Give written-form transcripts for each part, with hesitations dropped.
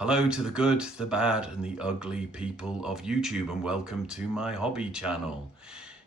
Hello to the good, the bad and the ugly people of YouTube, and welcome to my hobby channel.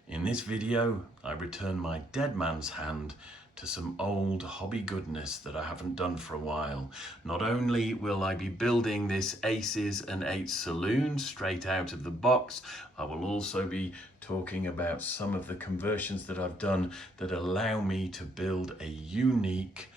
In this video I return my dead man's hand to some old hobby goodness that I haven't done for a while. Not only will I be building this Aces and Eights Saloon straight out of the box, I will also be talking about some of the conversions that I've done that allow me to build a unique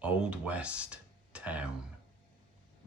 Old West town.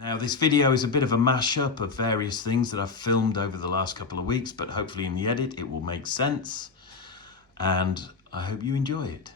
Now this video is a bit of a mashup of various things that I've filmed over the last couple of weeks, but hopefully in the edit it will make sense and I hope you enjoy it.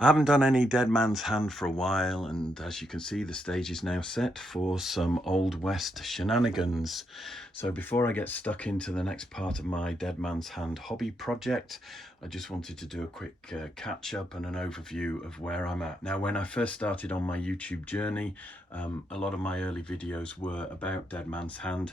I haven't done any dead man's hand for a while, and as you can see the stage is now set for some Old West shenanigans. So before I get stuck into the next part of my dead man's hand hobby project, I just wanted to do a quick catch up and an overview of where I'm at. Now when I first started on my YouTube journey, a lot of my early videos were about dead man's hand.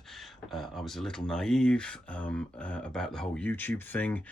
I was a little naive about the whole YouTube thing,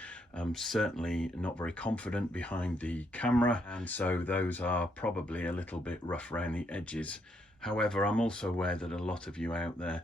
certainly not very confident behind the camera, and so those are probably a little bit rough around the edges. However, I'm also aware that a lot of you out there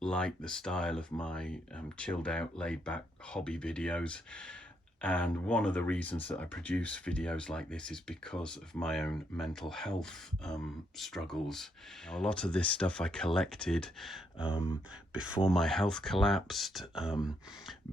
like the style of my chilled out, laid back hobby videos. And one of the reasons that I produce videos like this is because of my own mental health struggles. Now, a lot of this stuff I collected before my health collapsed,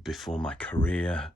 before my career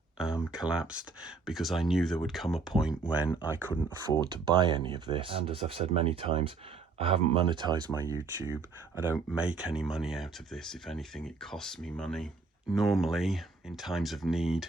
collapsed, because I knew there would come a point when I couldn't afford to buy any of this. And as I've said many times, I haven't monetized my YouTube. I don't make any money out of this. If anything, it costs me money. Normally, in times of need,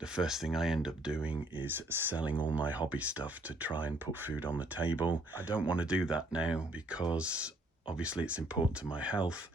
the first thing I end up doing is selling all my hobby stuff to try and put food on the table. I don't want to do that now because obviously it's important to my health,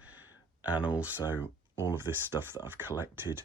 and also all of this stuff that I've collected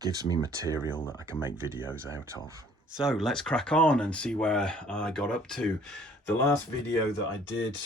gives me material that I can make videos out of. So let's crack on and see where I got up to. The last video that I did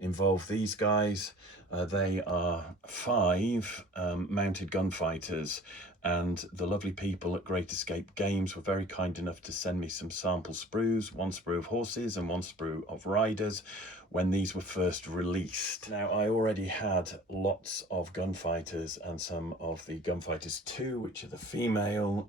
involved these guys. They are 5 mounted gunfighters, and the lovely people at Great Escape Games were very kind enough to send me some sample sprues, 1 sprue of horses and 1 sprue of riders, when these were first released. Now I already had lots of gunfighters and some of the gunfighters 2, which are the female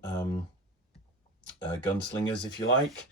gunslingers, if you like.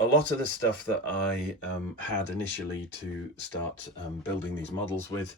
A lot of the stuff that I had initially to start building these models with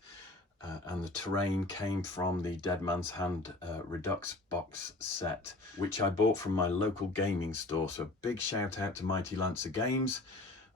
and the terrain came from the Dead Man's Hand Redux box set, which I bought from my local gaming store. So a big shout out to Mighty Lancer Games.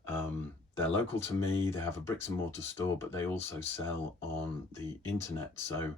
They're local to me. They have a bricks and mortar store, but they also sell on the internet. So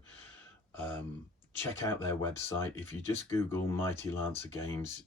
check out their website. If you just Google Mighty Lancer Games,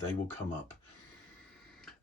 they will come up.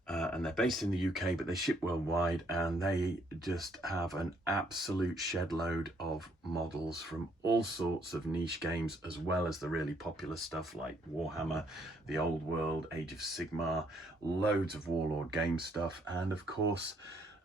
And they're based in the UK, but they ship worldwide, and they just have an absolute shed load of models from all sorts of niche games, as well as the really popular stuff like Warhammer, the Old World, Age of Sigmar, loads of Warlord game stuff, and of course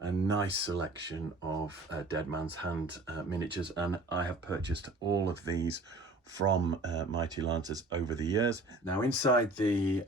a nice selection of Dead Man's Hand miniatures. And I have purchased all of these from Mighty Lancers over the years. Now inside the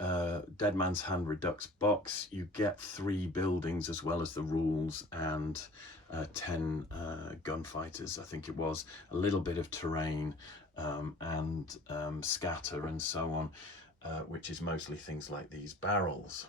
Dead Man's Hand Redux box you get 3 buildings as well as the rules and 10 gunfighters, I think it was, a little bit of terrain and scatter and so on, which is mostly things like these barrels.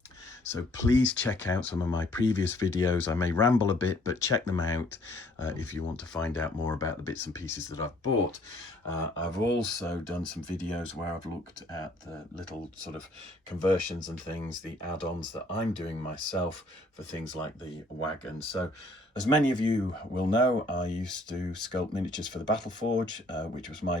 So please check out some of my previous videos. I may ramble a bit, but check them out if you want to find out more about the bits and pieces that I've bought. I've also done some videos where I've looked at the little sort of conversions and things, the add-ons that I'm doing myself for things like the wagon. So as many of you will know, I used to sculpt miniatures for the Battleforge, which was my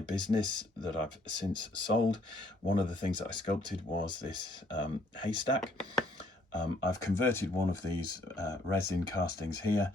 business that I've since sold. One of the things that I sculpted was this haystack. I've converted one of these resin castings here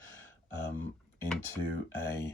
into a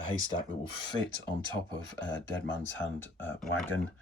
haystack that will fit on top of a Dead Man's Hand wagon.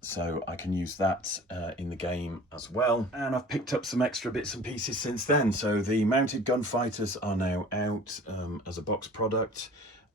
So I can use that in the game as well. And I've picked up some extra bits and pieces since then. So the mounted gunfighters are now out as a box product.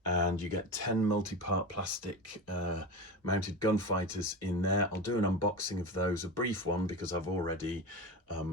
and you get 10 multi-part plastic mounted gunfighters in there. I'll do an unboxing of those, a brief one, because I've already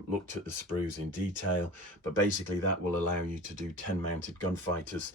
looked at the sprues in detail, but basically that will allow you to do 10 mounted gunfighters.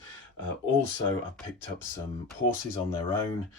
Also, I picked up some horses on their own,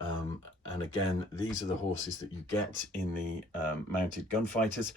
and again, these are the horses that you get in the mounted gunfighters.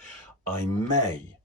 I may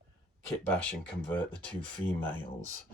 kit bash and convert the 2 females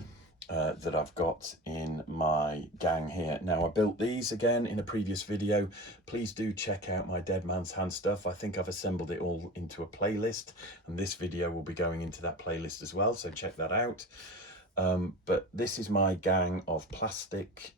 that I've got in my gang here. Now, I built these again in a previous video. Please do check out my Dead Man's Hand stuff. I think I've assembled it all into a playlist, and this video will be going into that playlist as well, so check that out. But this is my gang of plastic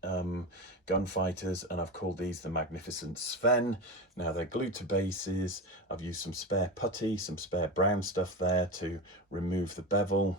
gunfighters, and I've called these the Magnificent Sven. Now, they're glued to bases. I've used some spare putty, some spare brown stuff there to remove the bevel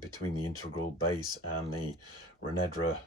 between the integral base and the Renedra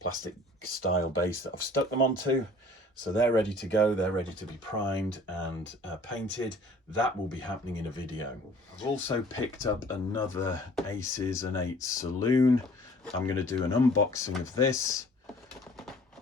plastic style base that I've stuck them onto. So they're ready to go, they're ready to be primed and painted. That will be happening in a video. I've also picked up another Aces and Eights Saloon. I'm going to do an unboxing of this.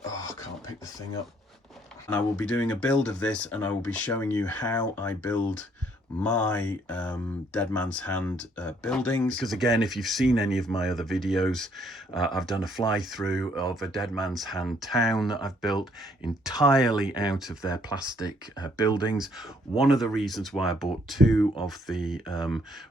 Oh, I can't pick the thing up. And I will be doing a build of this, and I will be showing you how I build my Dead Man's Hand buildings, because again, if you've seen any of my other videos, I've done a fly through of a Dead Man's Hand town that I've built entirely out of their plastic buildings. One of the reasons why I bought 2 of the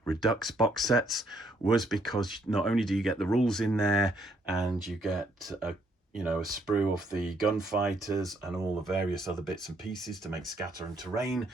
Redux box sets was because not only do you get the rules in there, and you get a sprue of the gunfighters and all the various other bits and pieces to make scatter and terrain,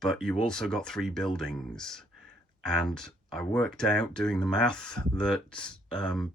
but you also got 3 buildings. And I worked out, doing the math, that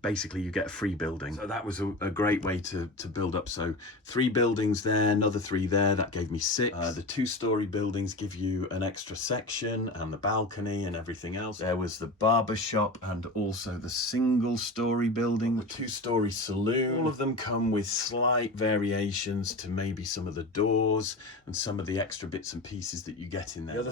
basically you get a free building. So that was a great way to build up. So 3 buildings there, another 3 there, that gave me 6. The 2-story buildings give you an extra section and the balcony and everything else. There was the barber shop and also the single-story building, the 2-story saloon. All of them come with slight variations to maybe some of the doors and some of the extra bits and pieces that you get in there. The other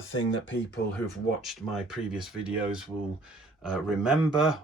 thing that people who've watched my previous videos will remember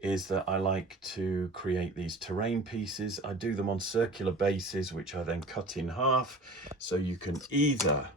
is that I like to create these terrain pieces. I do them on circular bases, which I then cut in half, so you can either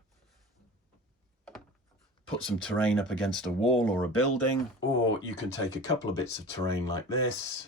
put some terrain up against a wall or a building, or you can take a couple of bits of terrain like this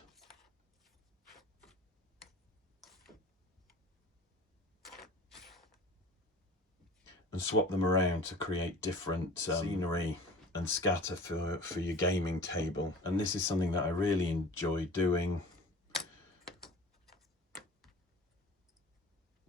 and swap them around to create different scenery and scatter for your gaming table. And this is something that I really enjoy doing,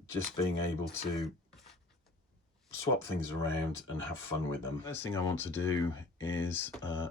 just being able to swap things around and have fun with them. First thing I want to do is an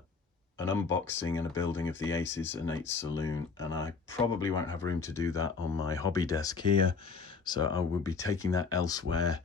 unboxing and a building of the Aces and Eights Saloon, and I probably won't have room to do that on my hobby desk here, so I will be taking that elsewhere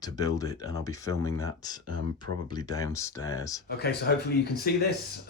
to build it, and I'll be filming that probably downstairs. Okay, so hopefully you can see this.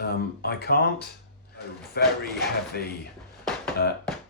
I can't. A very heavy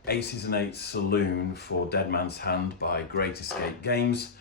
Aces and Eights Saloon for Dead Man's Hand by Great Escape Games.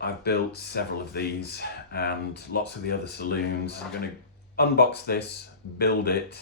I've built several of these and lots of the other saloons. I'm going to unbox this, build it,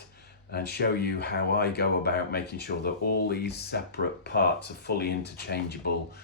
and show you how I go about making sure that all these separate parts are fully interchangeable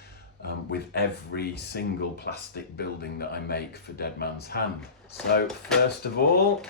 with every single plastic building that I make for Dead Man's Hand. So first of all,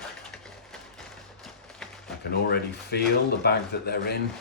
I can already feel the bag that they're in.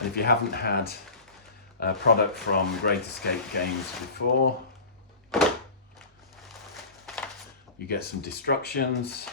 And if you haven't had a product from Great Escape Games before, you get some destructions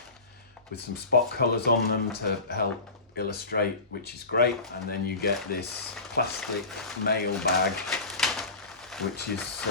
with some spot colours on them to help illustrate, which is great. And then you get this plastic mail bag, which is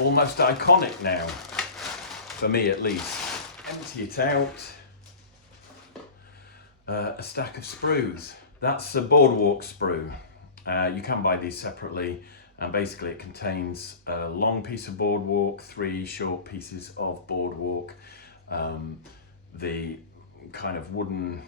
almost iconic now, for me at least. Empty it out. A stack of sprues. That's a boardwalk sprue. You can buy these separately, and basically it contains a long piece of boardwalk, 3 short pieces of boardwalk, the kind of wooden,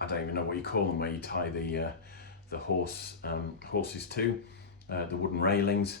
I don't even know what you call them, where you tie the horses to, the wooden railings.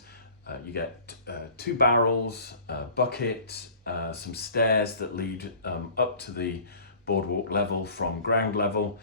You get 2 barrels, a bucket, some stairs that lead up to the boardwalk level from ground level,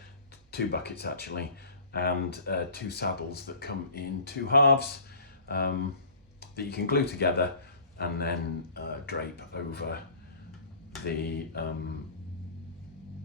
2 buckets actually, and 2 saddles that come in 2 halves that you can glue together and then drape over the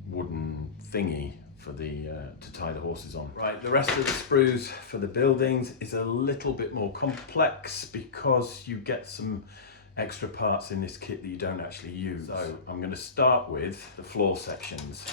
wooden thingy for the to tie the horses on. Right, the rest of the sprues for the buildings is a little bit more complex because you get some extra parts in this kit that you don't actually use. So I'm going to start with the floor sections.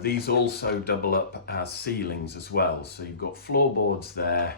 These also double up as ceilings as well. So you've got floorboards there,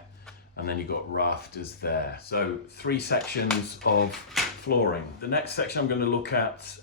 and then you've got rafters there. So 3 sections of flooring. The next section I'm going to look at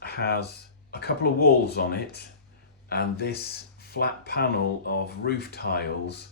has a couple of walls on it, and this flat panel of roof tiles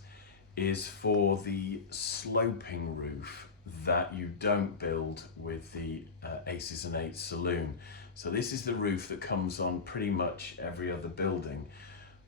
is for the sloping roof that you don't build with the Aces and Eights Saloon. So this is the roof that comes on pretty much every other building,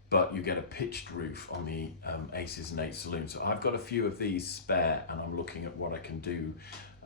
but you get a pitched roof on the Aces and Eights Saloon. So I've got a few of these spare, and I'm looking at what I can do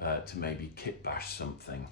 to maybe kit bash something.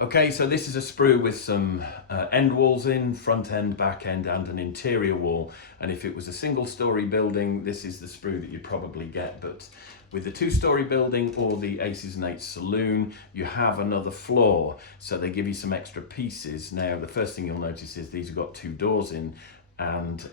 Okay, so this is a sprue with some end walls in, front end, back end, and an interior wall. And if it was a single-story building, this is the sprue that you'd probably get. But with the 2-story building or the Aces and Eights Saloon, you have another floor. So they give you some extra pieces. Now, the first thing you'll notice is these have got 2 doors in, and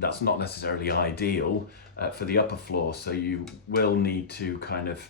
that's not necessarily ideal for the upper floor. So you will need to kind of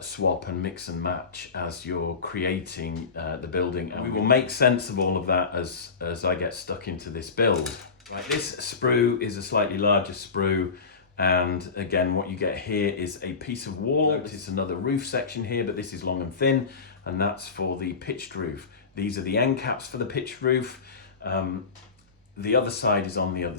swap and mix and match as you're creating the building, and we will make sense of all of that as I get stuck into this build. Right, this sprue is a slightly larger sprue, and again what you get here is a piece of wall. It's another roof section here, but this is long and thin, and that's for the pitched roof. These are the end caps for the pitched roof. The other side is on the other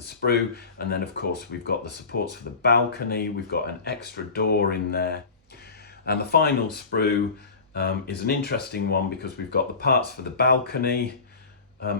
sprue, and then of course we've got the supports for the balcony. We've got an extra door in there. And the final sprue is an interesting one because we've got the parts for the balcony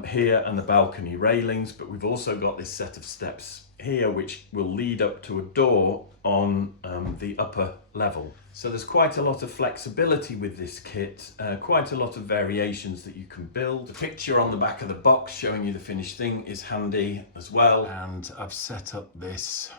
here and the balcony railings, but we've also got this set of steps here which will lead up to a door on the upper level. So there's quite a lot of flexibility with this kit, quite a lot of variations that you can build. The picture on the back of the box showing you the finished thing is handy as well. And I've set up this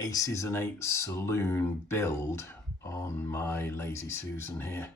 Aces and Eights Saloon build on my Lazy Susan here,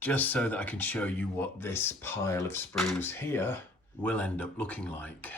just so that I can show you what this pile of sprues here will end up looking like.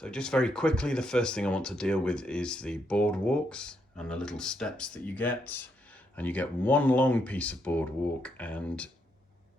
So just very quickly, the first thing I want to deal with is the boardwalks and the little steps that you get. And you get 1 long piece of boardwalk and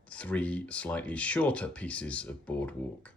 3 slightly shorter pieces of boardwalk.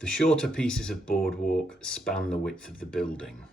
The shorter pieces of boardwalk span the width of the building.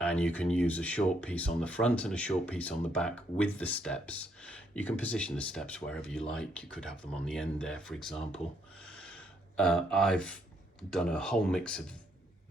And you can use a short piece on the front and a short piece on the back with the steps. You can position the steps wherever you like. You could have them on the end there, for example. I've done a whole mix of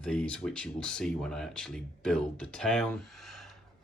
these, which you will see when I actually build the town.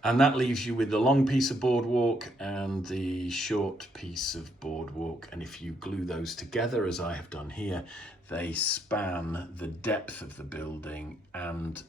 And that leaves you with the long piece of boardwalk and the short piece of boardwalk. And if you glue those together, as I have done here, they span the depth of the building and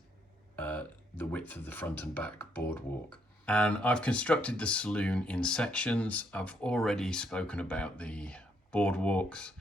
the width of the front and back boardwalk. And I've constructed the saloon in sections. I've already spoken about the boardwalks.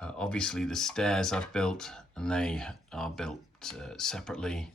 Obviously the stairs I've built, and they are built separately,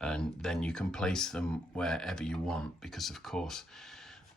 and then you can place them wherever you want, because of course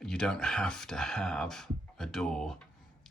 you don't have to have a door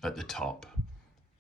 at the top,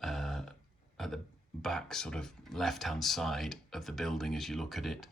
at the back sort of left hand side of the building as you look at it.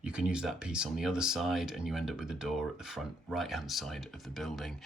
You can use that piece on the other side and you end up with a door at the front right-hand side of the building.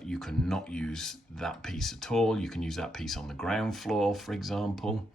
You can not use that piece at all. You can use that piece on the ground floor, for example.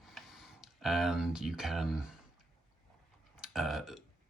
And you can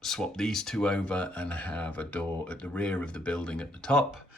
swap these 2 over and have a door at the rear of the building at the top.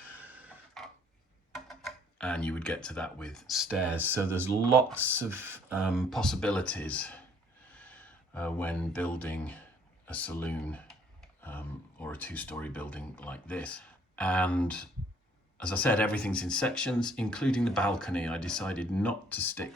And you would get to that with stairs. So there's lots of possibilities when building a saloon or a 2-story building like this. And as I said, everything's in sections, including the balcony. I decided not to stick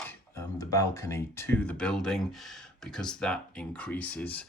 the balcony to the building because that increases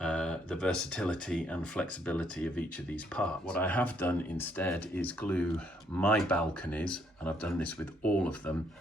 the versatility and flexibility of each of these parts. What I have done instead is glue my balconies, and I've done this with all of them,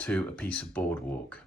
to a piece of boardwalk.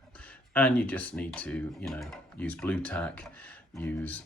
And you just need to, you know, use blue tack, use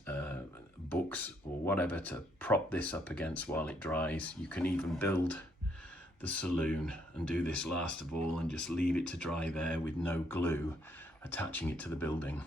books or whatever to prop this up against while it dries. You can even build the saloon and do this last of all and just leave it to dry there with no glue attaching it to the building.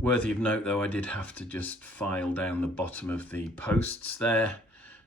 Worthy of note though, I did have to just file down the bottom of the posts there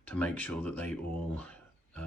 to make sure that they all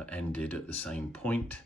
ended at the same point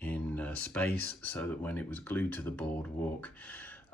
in space, so that when it was glued to the boardwalk,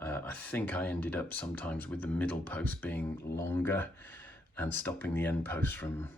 I think I ended up sometimes with the middle post being longer and stopping the end post from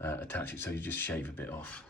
attaching, so you just shave a bit off.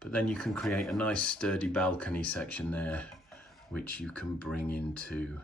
But then you can create a nice sturdy balcony section there, which you can bring into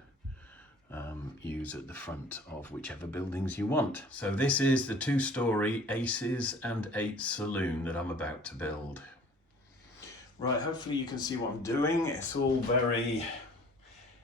use at the front of whichever buildings you want. So this is the 2-story Aces and Eights Saloon that I'm about to build. Right, hopefully you can see what I'm doing. It's all very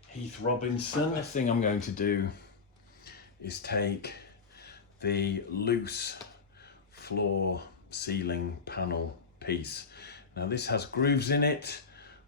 Heath Robinson. The thing I'm going to do is take the loose floor ceiling panel piece. Now this has grooves in it,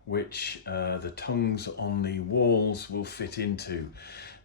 which the tongues on the walls will fit into.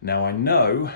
Now I know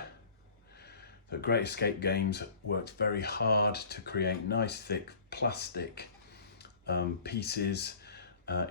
that Great Escape Games works very hard to create nice thick plastic pieces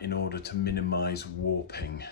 in order to minimize warping.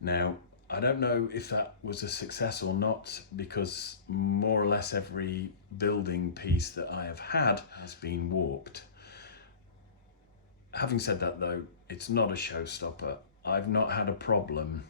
Now I don't know if that was a success or not, because more or less every building piece that I have had has been warped. Having said that though, it's not a showstopper. I've not had a problem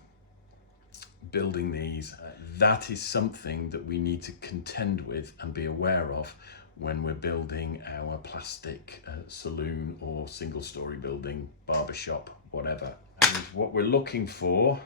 building these. That is something that we need to contend with and be aware of when we're building our plastic saloon or single-story building, barbershop, whatever. And what we're looking for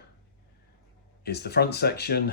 is the front section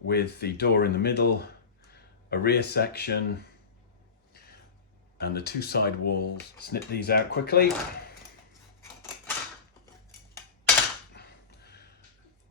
with the door in the middle, a rear section, and the 2 side walls. Snip these out quickly.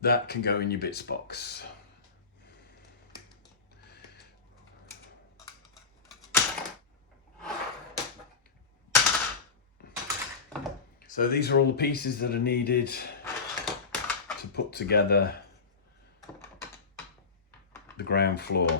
That can go in your bits box. So these are all the pieces that are needed to put together the ground floor.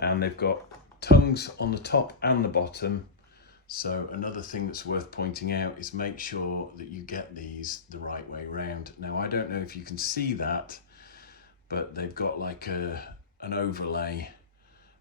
And they've got tongues on the top and the bottom. So another thing that's worth pointing out is make sure that you get these the right way round. Now I don't know if you can see that, but they've got like an overlay.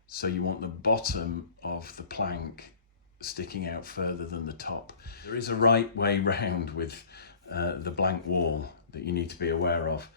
So you want the bottom of the plank sticking out further than the top. There is a right way round with the blank wall that you need to be aware of.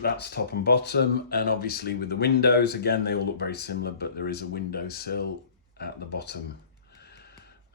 That's top and bottom, and obviously with the windows, again, they all look very similar, but there is a window sill at the bottom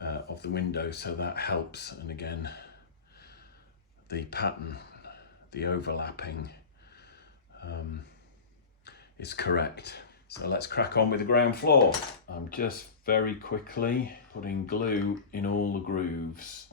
of the window, so that helps. And again, the pattern, the overlapping is correct. So let's crack on with the ground floor. I'm just very quickly putting glue in all the grooves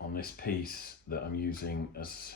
on this piece that I'm using as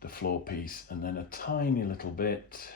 the floor piece, and then a tiny little bit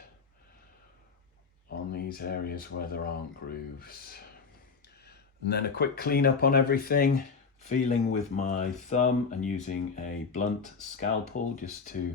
on these areas where there aren't grooves. And then a quick clean up on everything, feeling with my thumb and using a blunt scalpel just to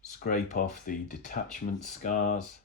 scrape off the detachment scars.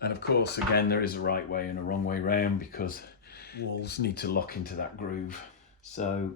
And of course, again, there is a right way and a wrong way round, because walls need to lock into that groove. So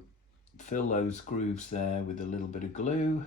fill those grooves there with a little bit of glue,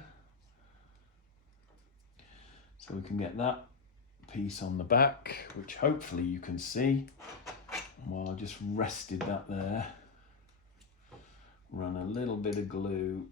so we can get that piece on the back, which hopefully you can see. Well, I just rested that there. Run a little bit of glue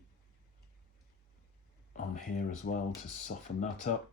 on here as well to soften that up.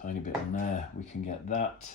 Tiny bit on there. We can get that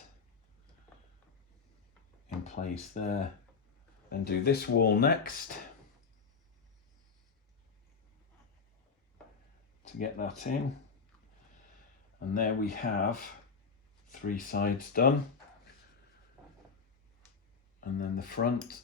in place there. Then do this wall next to get that in. And there we have 3 sides done. And then the front,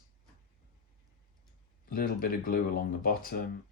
a little bit of glue along the bottom.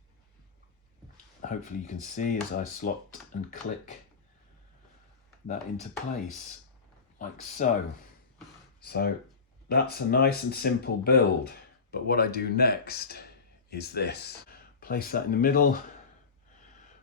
Hopefully you can see as I slot and click that into place, like so. So that's a nice and simple build. But what I do next is this. Place that in the middle,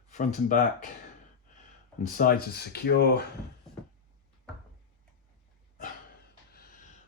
front and back, and sides are secure.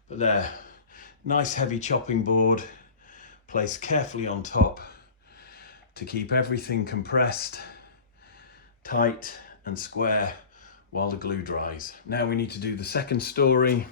But there, nice heavy chopping board, placed carefully on top to keep everything compressed, tight and square while the glue dries. Now we need to do the second story.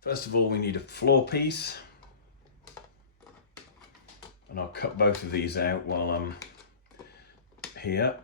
First of all, we need a floor piece. And I'll cut both of these out while I'm here.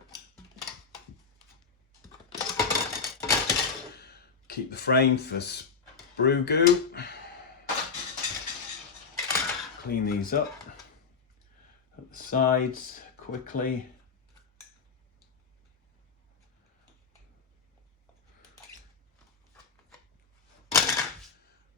Keep the frame for sprue goo. Clean these up at the sides quickly.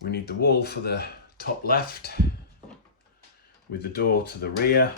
We need the wall for the top left with the door to the rear.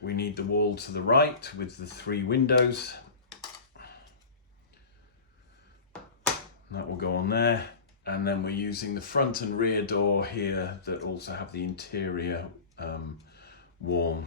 We need the wall to the right with the 3 windows. That will go on there. And then we're using the front and rear door here that also have the interior worn.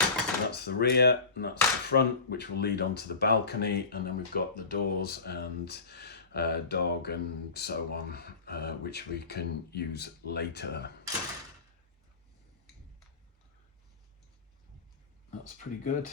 So that's the rear and that's the front, which will lead onto the balcony. And then we've got the doors and dog and so on, which we can use later. That's pretty good.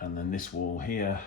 And then this wall here,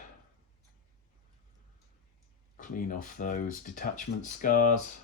clean off those detachment scars.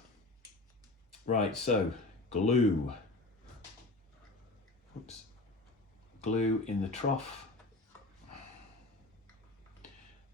Right, so glue. Oops. Glue in the trough.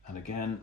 And again,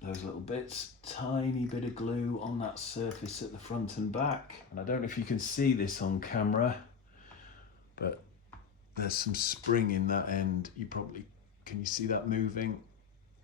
those little bits, tiny bit of glue on that surface at the front and back. And I don't know if you can see this on camera, but there's some spring in that end. Can you see that moving?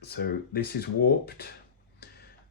So this is warped,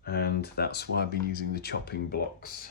and that's why I've been using the chopping blocks.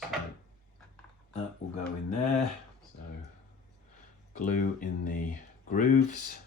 So that will go in there. So glue in the grooves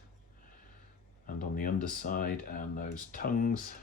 and on the underside, and those tongues,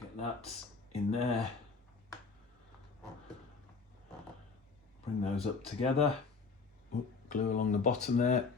get that in there. Bring those up together. Glue along the bottom there.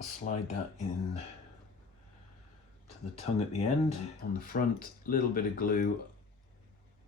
Slide that in to the tongue at the end. On the front, a little bit of glue,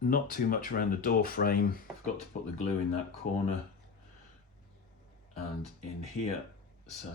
not too much around the door frame. Forgot to put the glue in that corner and in here. So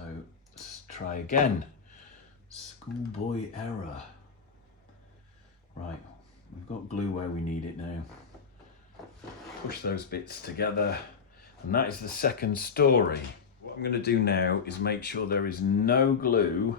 let's try again. Schoolboy error. Right, we've got glue where we need it now. Push those bits together. And that is the second story. What I'm going to do now is make sure there is no glue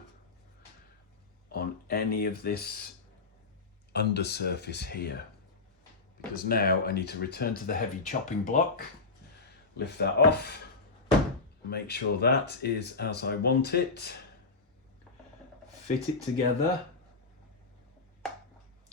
on any of this undersurface here. Because now I need to return to the heavy chopping block, lift that off, make sure that is as I want it, fit it together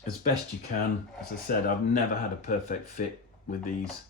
as best you can. As I said, I've never had a perfect fit with these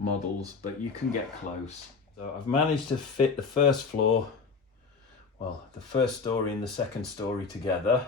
models, but you can get close. So I've managed to fit the first floor, well, the first story and the second story together.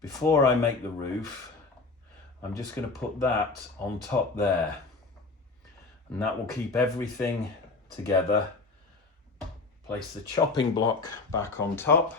Before I make the roof, I'm just going to put that on top there, and that will keep everything together. Place the chopping block back on top.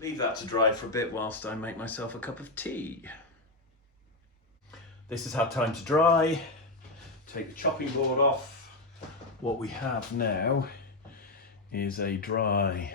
Leave that to dry for a bit whilst I make myself a cup of tea. This has had time to dry. Take the chopping board off. What we have now is a dry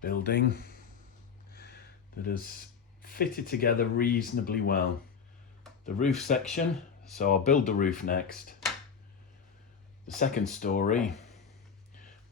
building that has fitted together reasonably well. The roof section, so I'll build the roof next. The second story,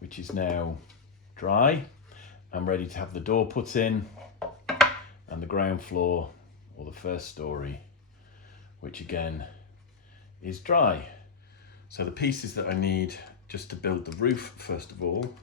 which is now dry. I'm ready to have the door put in, and the ground floor, or the first story, which again is dry. So the pieces that I need just to build the roof, first of all,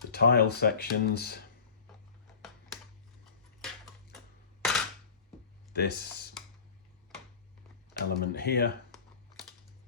the tile sections, this element here,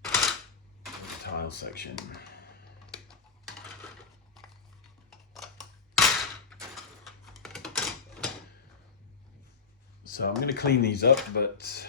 the tile section. So I'm going to clean these up, but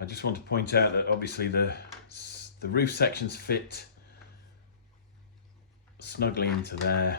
I just want to point out that obviously the roof sections fit snugly into there.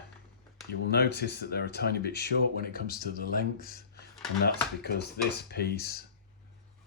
You will notice that they're a tiny bit short when it comes to the length, and that's because this piece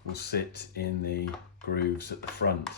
will sit in the grooves at the front.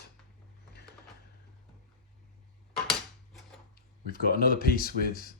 We've got another piece with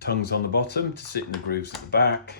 tongues on the bottom to sit in the grooves at the back,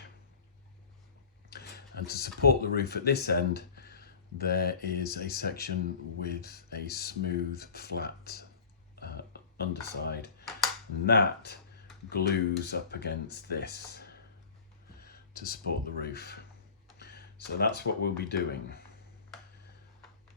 and to support the roof at this end there is a section with a smooth flat underside, and that glues up against this to support the roof. So that's what we'll be doing,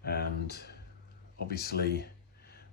and obviously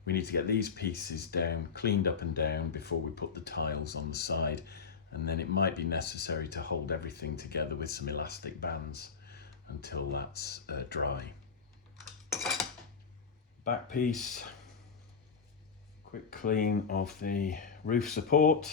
we need to get these pieces down, cleaned up and down before we put the tiles on the side, and then it might be necessary to hold everything together with some elastic bands until that's dry. Back piece, quick clean of the roof support,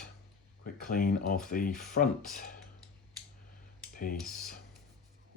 quick clean of the front piece.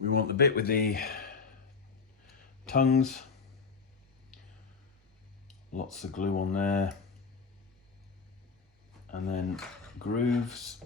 We want the bit with the tongues, lots of glue on there, and then grooves.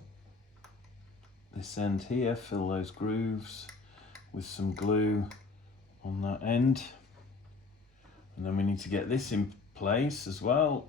This end here, fill those grooves with some glue on that end, and then we need to get this in place as well.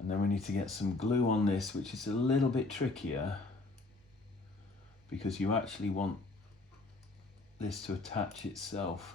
And then we need to get some glue on this, which is a little bit trickier because you actually want this to attach itself.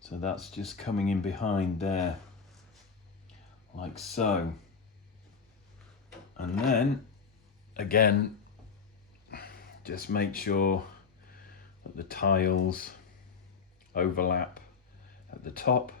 So that's just coming in behind there, like so. And then, again, just make sure that the tiles overlap at the top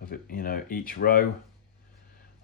of it, you know, each row,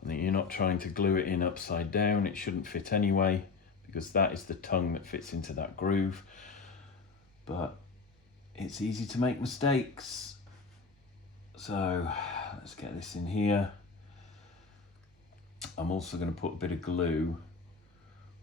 and that you're not trying to glue it in upside down. It shouldn't fit anyway, because that is the tongue that fits into that groove. But it's easy to make mistakes. So let's get this in here. I'm also going to put a bit of glue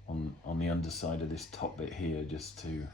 on the underside of this top bit here, just to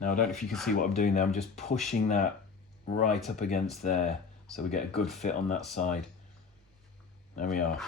now, I don't know if you can see what I'm doing there. I'm just pushing that right up against there so we get a good fit on that side. There we are.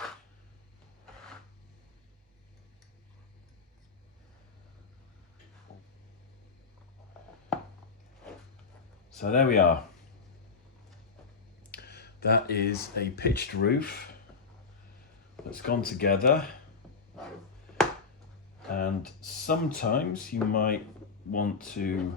So there we are. That is a pitched roof that's gone together, and sometimes you might want to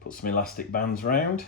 put some elastic bands round,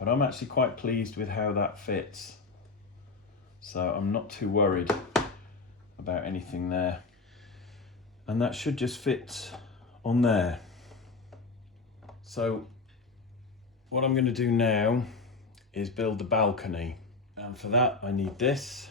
but I'm actually quite pleased with how that fits, so I'm not too worried about anything there, and that should just fit on there. So what I'm going to do now is build the balcony, and for that I need this,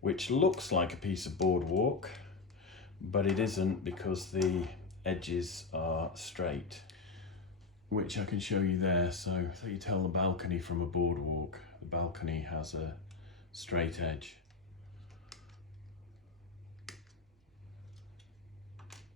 which looks like a piece of boardwalk, but it isn't, because the edges are straight, which I can show you there. So you tell the balcony from a boardwalk, the balcony has a straight edge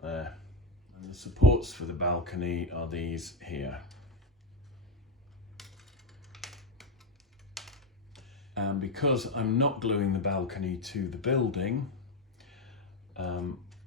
there, and the supports for the balcony are these here. And because I'm not gluing the balcony to the building,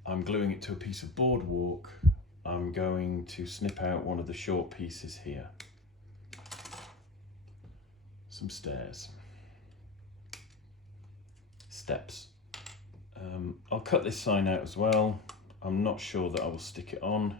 I'm gluing it to a piece of boardwalk, I'm going to snip out one of the short pieces here. Some stairs. Steps. I'll cut this sign out as well. I'm not sure that I will stick it on.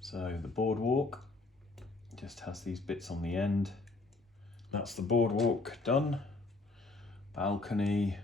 So the boardwalk just has these bits on the end. That's the boardwalk done. Balcony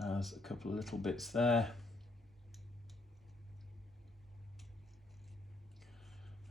has a couple of little bits there.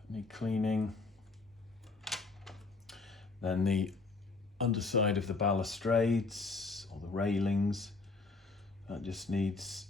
Need cleaning. Then the underside of the balustrades or the railings, that just needs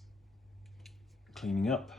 cleaning up.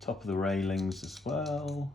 Top of the railings as well.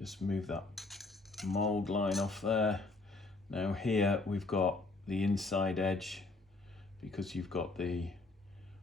Just move that mold line off there. Now here we've got the inside edge because you've got the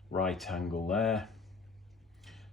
right angle there.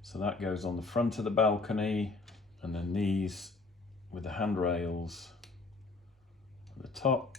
So that goes on the front of the balcony, and then these with the handrails at the top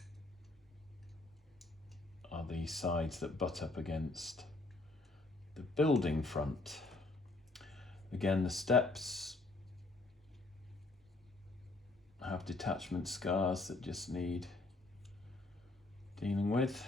are the sides that butt up against the building front. Again, the steps have detachment scars that just need dealing with.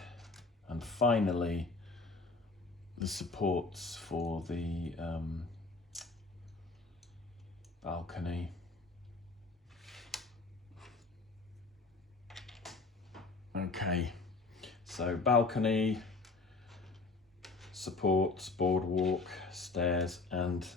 And finally, the supports for the balcony. Okay, so balcony, supports, boardwalk, stairs, and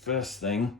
first thing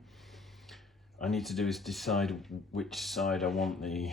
I need to do is decide which side I want the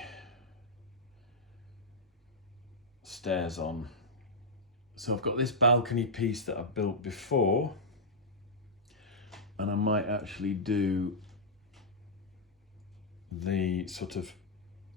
stairs on. So I've got this balcony piece that I've built before, and I might actually do the sort of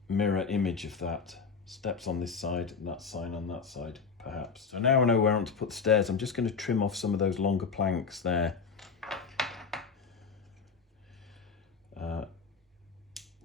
mirror image of that. Steps on this side and that sign on that side, perhaps. So now I know where I want to put the stairs. I'm just going to trim off some of those longer planks there.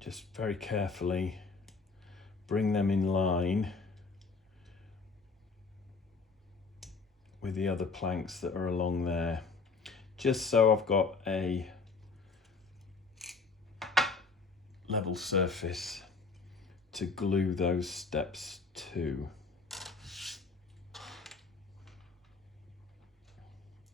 Just very carefully bring them in line with the other planks that are along there, just so I've got a level surface to glue those steps to.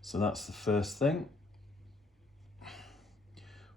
So that's the first thing.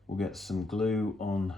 We'll get some glue on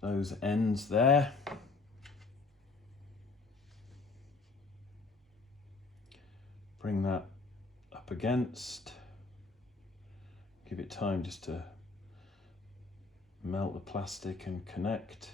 those ends there. Bring that up against. Give it time just to melt the plastic and connect.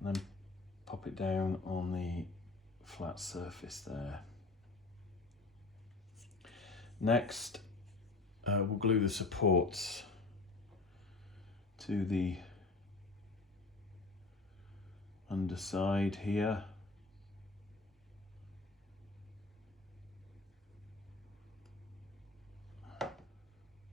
And then pop it down on the flat surface there. Next, we'll glue the supports to the underside here.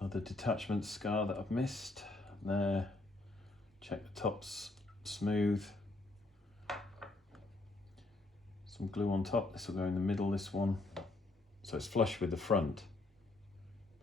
Another detachment scar that I've missed there. Check the top's smooth. Some glue on top. This will go in the middle, this one. So it's flush with the front,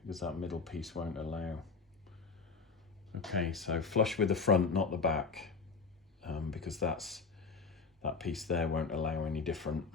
because that middle piece won't allow. Okay, so flush with the front, not the back, because that piece there won't allow any different.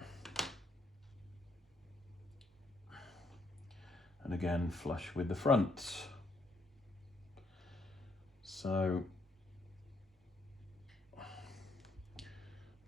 And again, flush with the front. So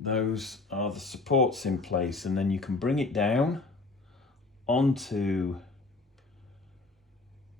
those are the supports in place, and then you can bring it down onto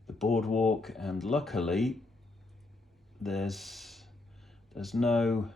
the boardwalk, and luckily there's no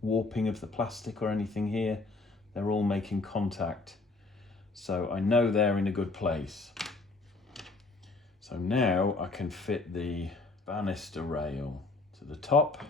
warping of the plastic or anything here. They're all making contact, so I know they're in a good place. So now I can fit the banister rail to the top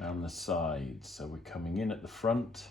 and the sides. So we're coming in at the front.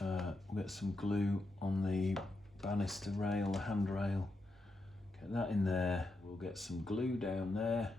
We'll get some glue on the banister rail, the handrail. Get that in there. We'll get some glue down there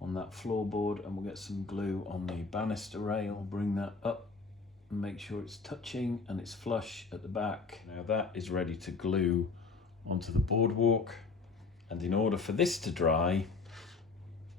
on that floorboard, and we'll get some glue on the banister rail. Bring that up and make sure it's touching and it's flush at the back. Now that is ready to glue onto the boardwalk, and in order for this to dry,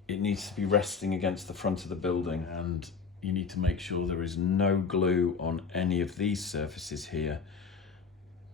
it needs to be resting against the front of the building, and you need to make sure there is no glue on any of these surfaces here,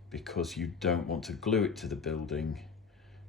because you don't want to glue it to the building.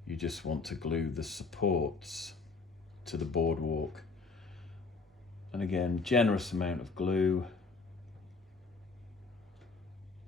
You just want to glue the supports to the boardwalk. And again, generous amount of glue.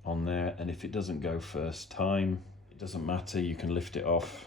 on there, and if it doesn't go first time, it doesn't matter, you can lift it off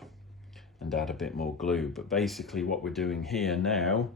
and add a bit more glue. But basically what we're doing here now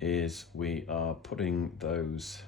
is we are putting those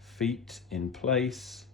feet in place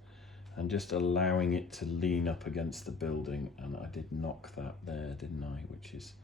and just allowing it to lean up against the building. And I did knock that there, didn't I? Which is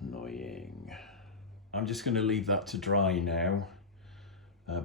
annoying. I'm just going to leave that to dry now,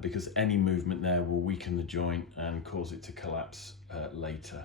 because any movement there will weaken the joint and cause it to collapse later,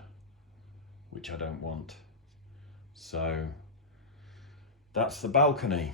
which I don't want. So that's the balcony.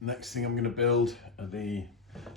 Next thing I'm going to build are the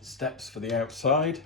steps for the outside.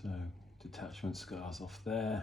So detachment scars off there.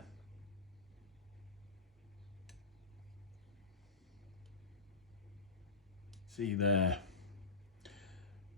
See there,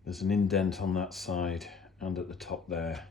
there's an indent on that side and at the top there,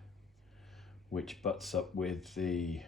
which butts up with the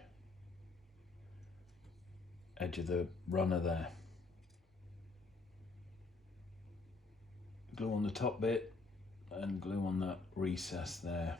edge of the runner there. Glue on the top bit and glue on that recess there.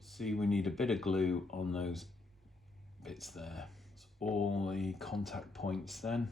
See, we need a bit of glue on those bits there. It's all the contact points then,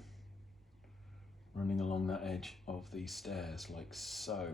running along that edge of the stairs like so.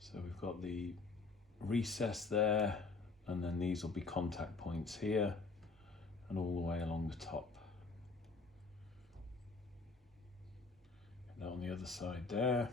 So we've got the recess there, and then these will be contact points here and all the way along the top. And on the other side there.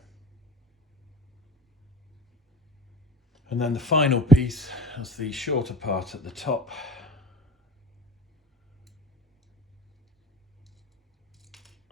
And then the final piece is the shorter part at the top.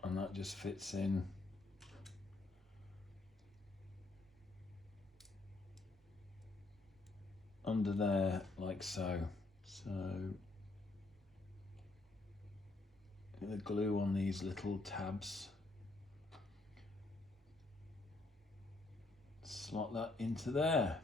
And that just fits in under there like so. So the glue on these little tabs, slot that into there,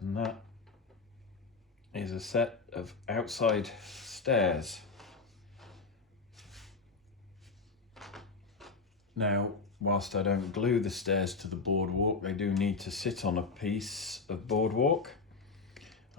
and that is a set of outside stairs. Now, whilst I don't glue the stairs to the boardwalk, they do need to sit on a piece of boardwalk.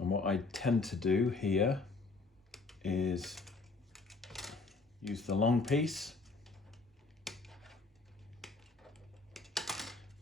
And what I tend to do here is use the long piece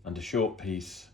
and a short piece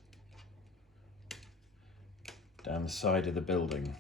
down the side of the building.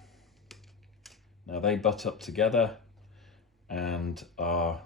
Now they butt up together and are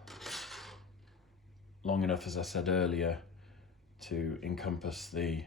long enough, as I said earlier, to encompass the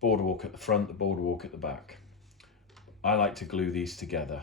boardwalk at the front, the boardwalk at the back. I like to glue these together.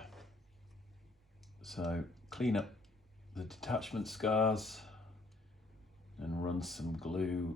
So clean up the detachment scars and run some glue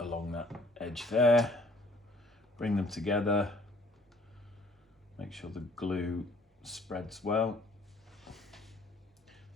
along that edge there. Bring them together. Make sure the glue spreads well.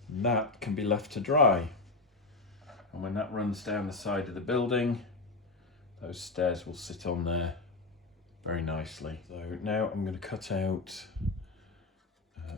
And that can be left to dry. And when that runs down the side of the building, those stairs will sit on there very nicely. So now I'm going to cut out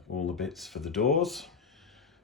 all the bits for the doors.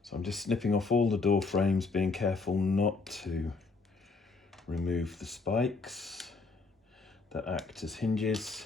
So I'm just snipping off all the door frames, being careful not to remove the spikes that act as hinges.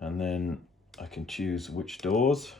And then I can choose which doors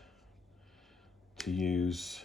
to use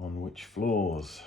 on which floors.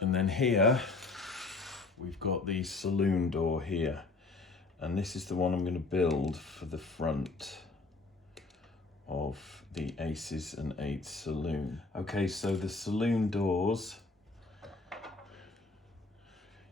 And then here we've got the saloon door here, and this is the one I'm going to build for the front of the Aces and Eights Saloon. Okay, so the saloon doors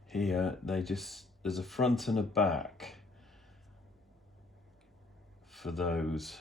here, there's a front and a back for those.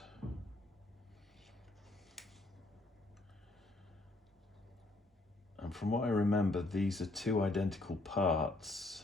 And from what I remember, these are two identical parts,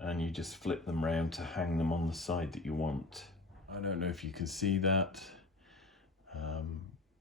and you just flip them round to hang them on the side that you want. I don't know if you can see that,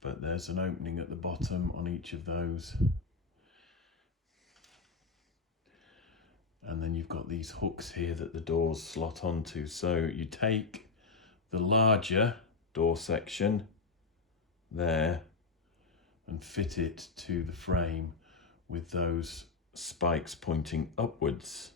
but there's an opening at the bottom on each of those, and then you've got these hooks here that the doors slot onto. So you take the larger door section there and fit it to the frame with those spikes pointing upwards.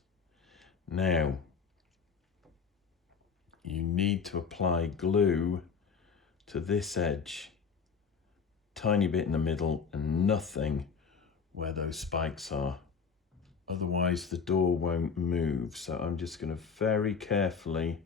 Now, you need to apply glue to this edge, tiny bit in the middle and nothing where those spikes are. Otherwise the door won't move. So I'm just going to very carefully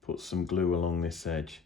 put some glue along this edge,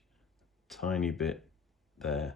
tiny bit there,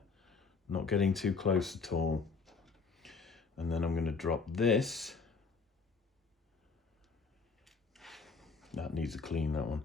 not getting too close at all. And then I'm going to drop this. That needs a clean, that one.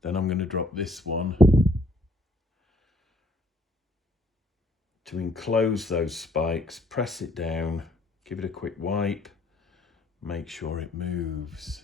Then I'm going to drop this one to enclose those spikes, press it down, give it a quick wipe, make sure it moves.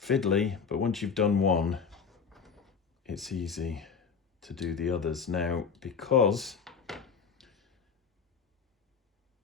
Fiddly, but once you've done one, it's easy to do the others. Now, because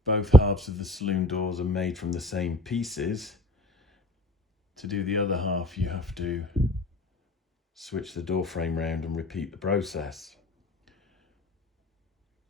both halves of the saloon doors are made from the same pieces, to do the other half you have to switch the door frame round and repeat the process.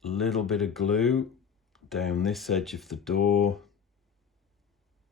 A little bit of glue down this edge of the door,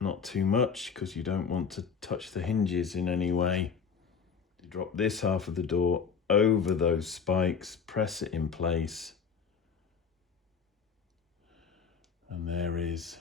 not too much because you don't want to touch the hinges in any way. Drop this half of the door over those spikes, press it in place, and there is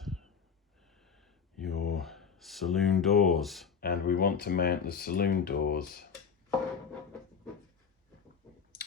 your saloon doors. And we want to mount the saloon doors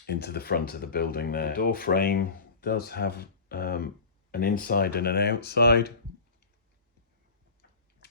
into the front of the building there. The door frame does have an inside and an outside.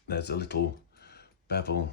There's a little bevel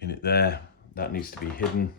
in it there. That needs to be hidden.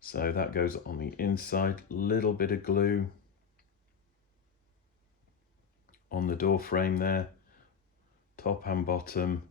So that goes on the inside. Little bit of glue on the door frame there, top and bottom.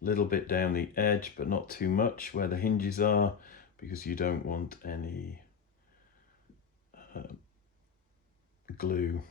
Little bit down the edge, but not too much where the hinges are, because you don't want any glue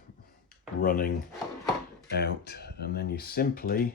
running out. And then you simply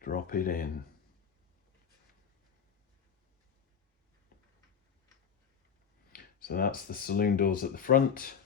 drop it in. So that's the saloon doors at the front.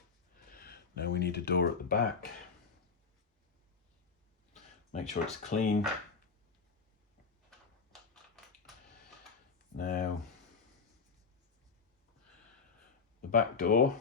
Now we need a door at the back. Make sure it's clean. Now, the back door,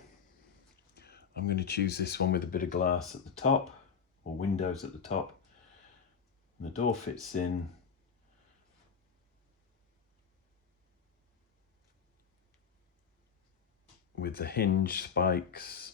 I'm going to choose this one with a bit of glass at the top, or windows at the top. And the door fits in with the hinge spikes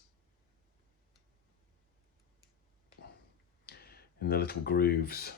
in the little grooves.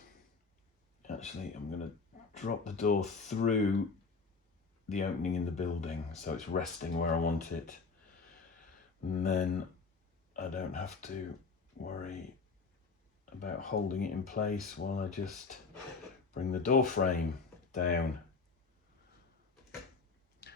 Actually, I'm going to drop the door through the opening in the building so it's resting where I want it, and then I don't have to worry about holding it in place while I just bring the door frame down.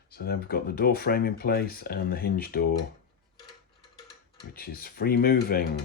So then we've got the door frame in place and the hinge door, which is free moving.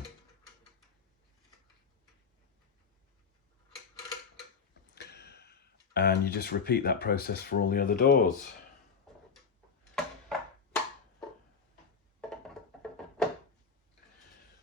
And you just repeat that process for all the other doors.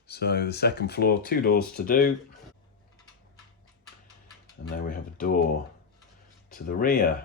So the second floor, 2 doors to do. And then we have a door to the rear.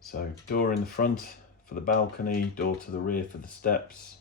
So door in the front for the balcony, door to the rear for the steps.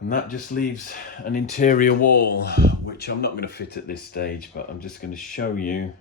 And that just leaves an interior wall, which I'm not going to fit at this stage, but I'm just going to show you.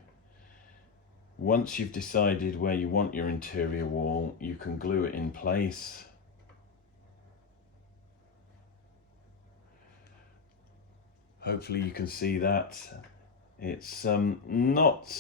Once you've decided where you want your interior wall, you can glue it in place. Hopefully you can see that. It's not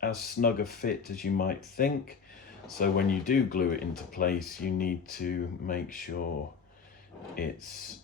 as snug a fit as you might think. So when you do glue it into place, you need to make sure it's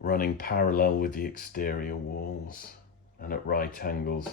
running parallel with the exterior walls and at right angles.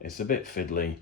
It's a bit fiddly,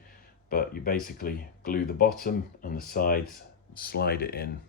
but you basically glue the bottom and the sides, slide it in,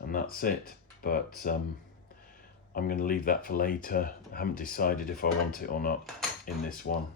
and that's it. But I'm going to leave that for later. I haven't decided if I want it or not in this one.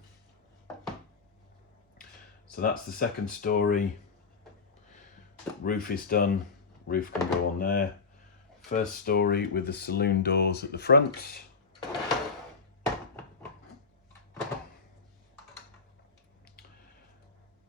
So that's the second story. Roof is done. Roof can go on there. First story with the saloon doors at the front.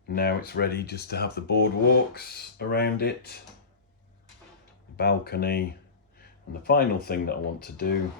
Now it's ready just to have the boardwalks around it, the balcony, and the final thing that I want to do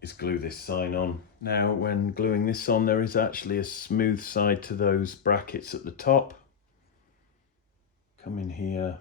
is glue this sign on. Now when gluing this on, there is actually a smooth side to those brackets at the top. Come in here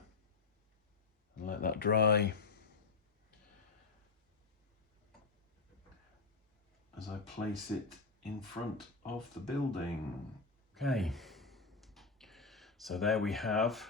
and let that dry. As I place it in front of the building. Okay, so there we have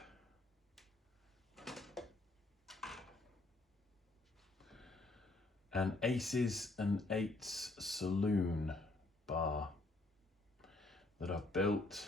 an Aces and Eights Saloon bar that I've built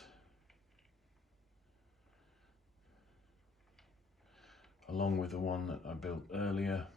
along with the one that I built earlier.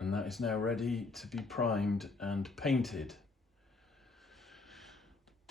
And that is now ready to be primed and painted.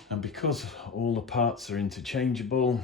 And because all the parts are interchangeable,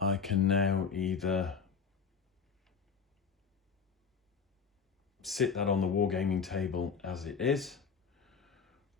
I can now either sit that on the wargaming table as it is,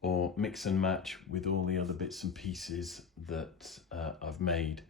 or mix and match with all the other bits and pieces that I've made.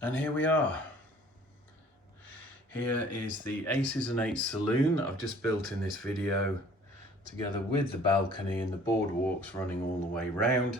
And here we are. Here is the Aces and Eights Saloon that I've just built in this video, together with the balcony and the boardwalks running all the way round.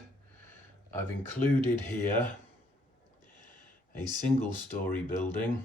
I've included here a single story building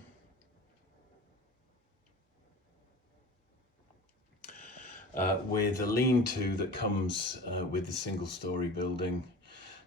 with a lean-to that comes with the single story building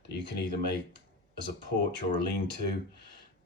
that you can either make as a porch or a lean-to.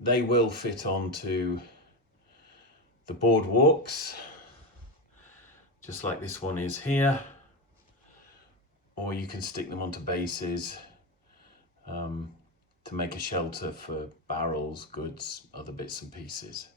They will fit onto the boardwalks, just like this one is here, or you can stick them onto bases to make a shelter for barrels, goods, other bits and pieces.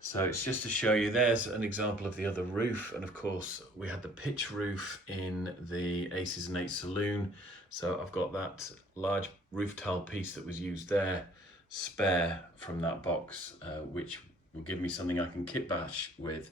So it's just to show you, there's an example of the other roof, and of course we had the pitch roof in the Aces and Eights Saloon, so I've got that large roof tile piece that was used there spare from that box, which will give me something I can kit bash with.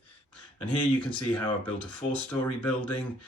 And here you can see how I built a 4-story building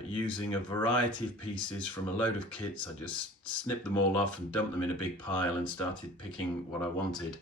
using a variety of pieces from a load of kits. I just snipped them all off and dumped them in a big pile and started picking what I wanted.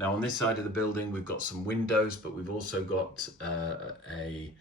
Now on this side of the building we've got some windows, but we've also got a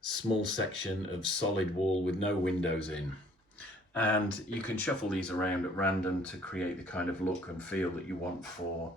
small section of solid wall with no windows in. And you can shuffle these around at random to create the kind of look and feel that you want for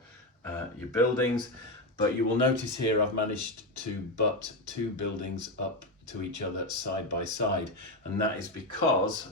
your buildings. But you will notice here I've managed to butt 2 buildings up to each other side by side, and that is because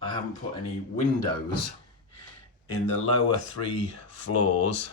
I haven't put any windows in the lower 3 floors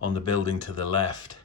on the building to the left,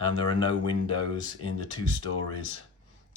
and there are no windows in the 2 stories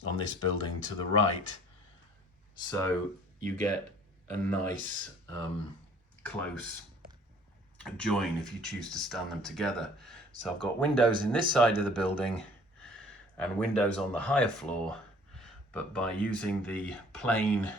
on this building to the right. So you get a nice close join if you choose to stand them together. So I've got windows in this side of the building and windows on the higher floor, but by using the plain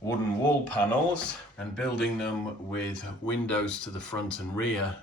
wooden wall panels and building them with windows to the front and rear,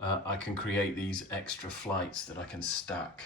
I can create these extra flights that I can stack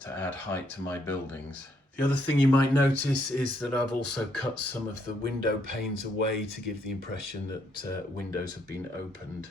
to add height to my buildings. The other thing you might notice is that I've also cut some of the window panes away to give the impression that windows have been opened.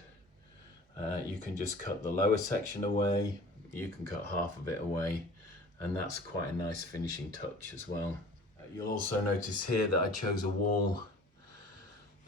You can just cut the lower section away, you can cut half of it away, and that's quite a nice finishing touch as well. You'll also notice here that I chose a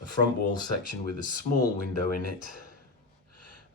front wall section with a small window in it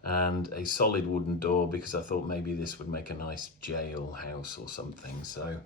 and a solid wooden door, because I thought maybe this would make a nice jail house or something. So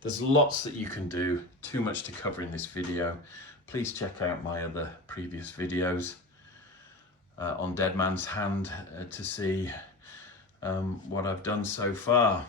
there's lots that you can do, too much to cover in this video. Please check out my other previous videos on Dead Man's Hand to see what I've done so far.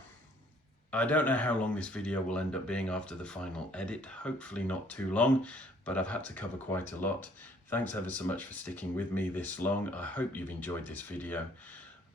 I don't know how long this video will end up being after the final edit, hopefully not too long, but I've had to cover quite a lot. Thanks ever so much for sticking with me this long. I hope you've enjoyed this video.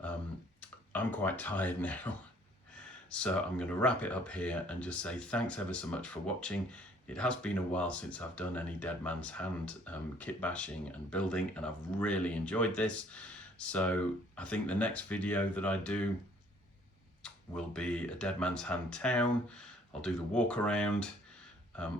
I'm quite tired now, so I'm going to wrap it up here and just say thanks ever so much for watching. It has been a while since I've done any Dead Man's Hand kit bashing and building, and I've really enjoyed this. So I think the next video that I do will be a Dead Man's Hand town. I'll do the walk around.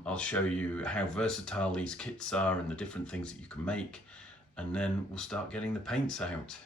I'll show you how versatile these kits are and the different things that you can make, and then we'll start getting the paints out.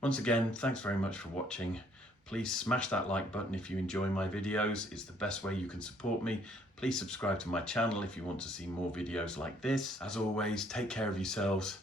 Once again, thanks very much for watching. Please smash that like button if you enjoy my videos. It's the best way you can support me. Please subscribe to my channel if you want to see more videos like this. As always, take care of yourselves,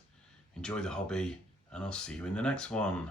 enjoy the hobby, and I'll see you in the next one.